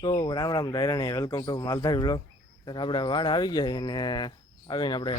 તો રામ રામ દાયરાણી welcome to Maldhari blog. Sir આપણે વાડ આવી ગયા ને આવીને આપણે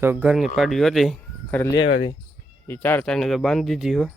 તો ઘરની પાડી હતી ઘરે લઈ આવ્યા હતી એ ચારને તો બાંધી દીધી હોય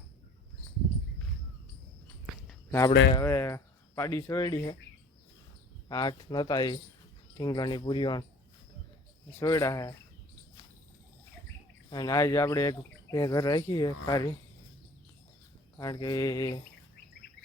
ને આપણે હવે પાડી સોયડી છે 8 નહોતા એ ઢીંગલાની પૂરીવાણ સોયડા છે અને આજે આપણે એક બે ઘર રાખી છે કારી કારણ કે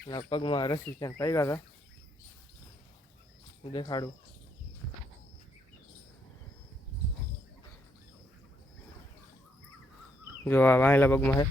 એના પગમાં રસી ક્યાં પાગ્યા હતા દેખાડું. જો આ વાહેલા પગમાં છે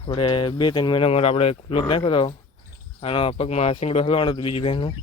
આપણે 2-3 મહિનામાં આપણે લોક નાખ્યો હતો આનો પગમાં શીંગડો હલવાનો હતો બીજી બહેનનું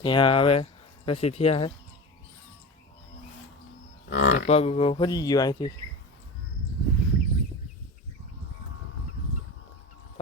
ત્યાં હવે રસી થયા છે પગ ફરી ગયો અહીંથી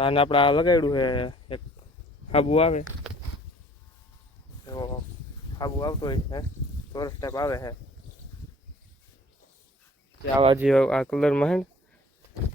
આને આપણે આ લગાડ્યું છે એક હાબુ આવે તો હાબુ આવતો હોય છે ચોરસ ટાઈપ આવે છે આવા જે આ કલરમાં છે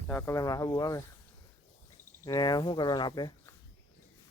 ને આ કલરમાં હાબુ આવે ને શું કરવાનું આપણે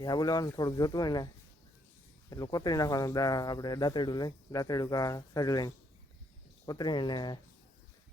એ હાબુ લેવાનું થોડુંક જોતું હોય ને એટલું કોતરી નાખવાનું આપણે દાંતેડું કા સરી લઈને કોતરીને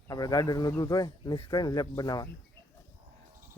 આપણે ગાડરનું દૂધ હોય મિક્સ કરીને લેપ બનાવવાનું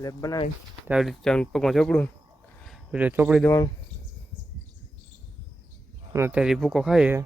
લેપ બનાવી ત્યાં પગમાં ચોપડું એટલે ચોપડી દેવાનું અને અત્યારે ભૂકો ખાઈએ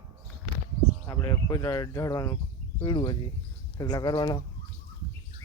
આપણે કોઈદરા ઢળવાનું પીડું હજી ઢગલા કરવાના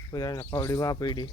કોઈદરાને પાવડીમાં પીડી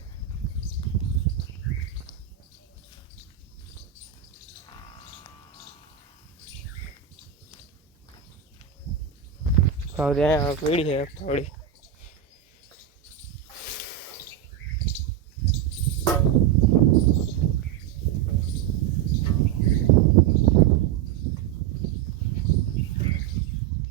પાવડી અહીંયા પીડી છે પાવડી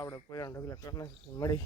આપણે પોયાનો ઢગલા કરી નાખી મળી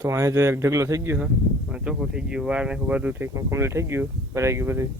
તો અહીંયા જો એક ઢગલો થઈ ગયો છે ચોખ્ખું થઈ ગયું વાર નાખું બધું થઈ ગયું કમ્પ્લીટ થઈ ગયું ભરાઈ ગયું બધું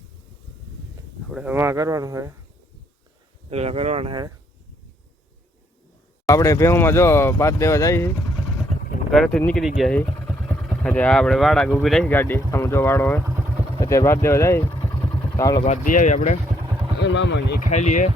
આપણે હવા કરવાનું છે ઢગલા કરવાના છે આપણે ભેહુમાં જો ભાત દેવા જઈએ ઘરેથી નીકળી ગયા છીએ આજે આપણે વાડા ઊભી રાખી ગાડી આમ જો વાડો હોય અત્યારે ભાત દેવા જાય તો હાલો ભાત દઈ આવીએ આપણે મામાની ખાઈ લઈએ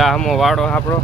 આમો વાડો આપણો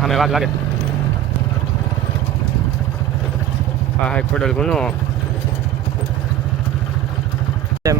અમે વાત લાગે હા ખોડલ ગુનો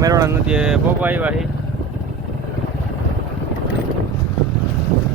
મેરવાડા નથી બોકો આવ્યા છે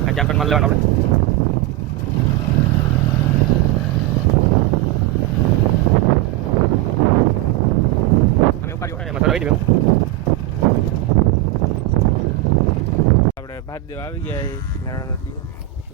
આ જામપટ માલ લેવાનું આપણે ભાત દેવા આવી ગયા મેરવાડા નથી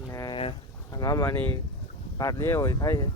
ને મામાની ભાત દેવો હોય ખાય છે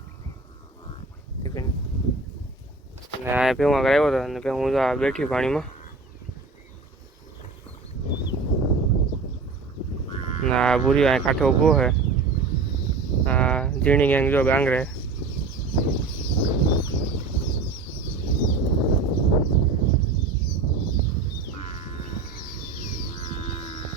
ને આ ભેહું આગળ આવ્યો હતો અને ભેહું તો બેઠી પાણીમાં ને આ ભૂરી આ કાંઠે ઊભો છે આ ઝીણી ગેંગ જો ગાંગરે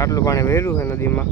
આટલું પાણી વહેલું છે નદીમાં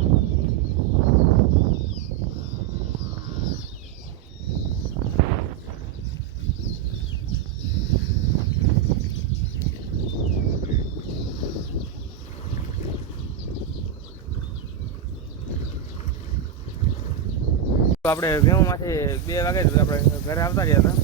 આપણે ભેહુંમાંથી 2 વાગે આપણે ઘરે આવતા રહ્યા હતા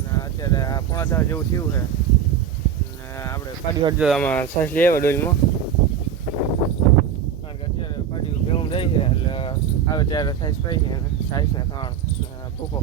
અને અત્યારે આ 9:30 જેવું થયું છે અને આપણે પાડી વાટ જો આમાં સાસ લઈ આવ્યા ડોલમાં કારણ કે અત્યારે પાડી ભેહું જાય છે એટલે આવે ત્યારે સાઈઝ પાઈ છે સાઈઝને ખાણ ભૂકો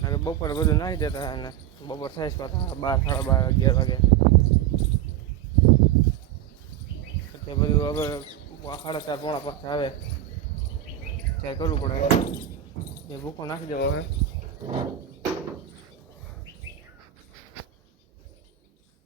કારણ કે બપોરે બધું નાખી દેતા અને બપોર સાઈઝ પાછા 12, 12:30, 11 વાગે એટલે બધું હવે 4:30, પોણા 5 આવે ત્યારે કરવું પડે. એ ભૂકો નાખી દેવો હવે.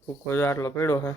ભૂકો જો આટલો પડ્યો છે,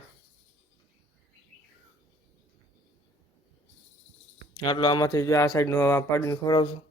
આટલો આમાંથી જો આ સાઈડનું પાડીને ખવડાવશું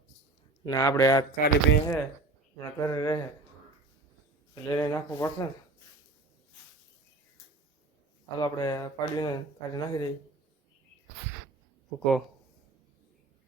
ને આપણે આ કાળી ભીં છે હમણાં ઘરે રહે એટલે એને નાખવું પડશે ને. હાલો આપણે પાડીને કાઢી નાખી દઈએ ભૂકો.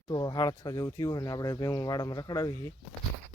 તો 6:30 જેવું થયું હોય ને આપણે ભેહું વાડામાં રખડાવી છીએ.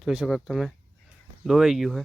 જોઈ શકો તમે દોવાઈ ગયું છે.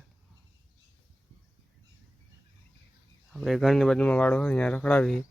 આપણે ઘરની બાજુમાં વાડો હોય ત્યાં રખડાવી.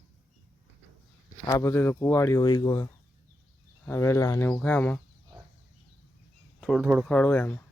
આ બધું તો કુવાડીઓ હોય ગયો. આ વહેલા ને એવું ખાય આમાં થોડું થોડું ખડ હોય આમાં.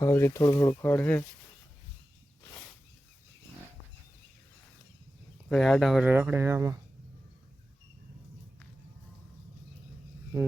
થોડું થોડું ખડ છે. ભાઈ આડા વડે રખડે છે આમાં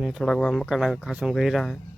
ને થોડાક મકાના ખાસમ ગયરા છે.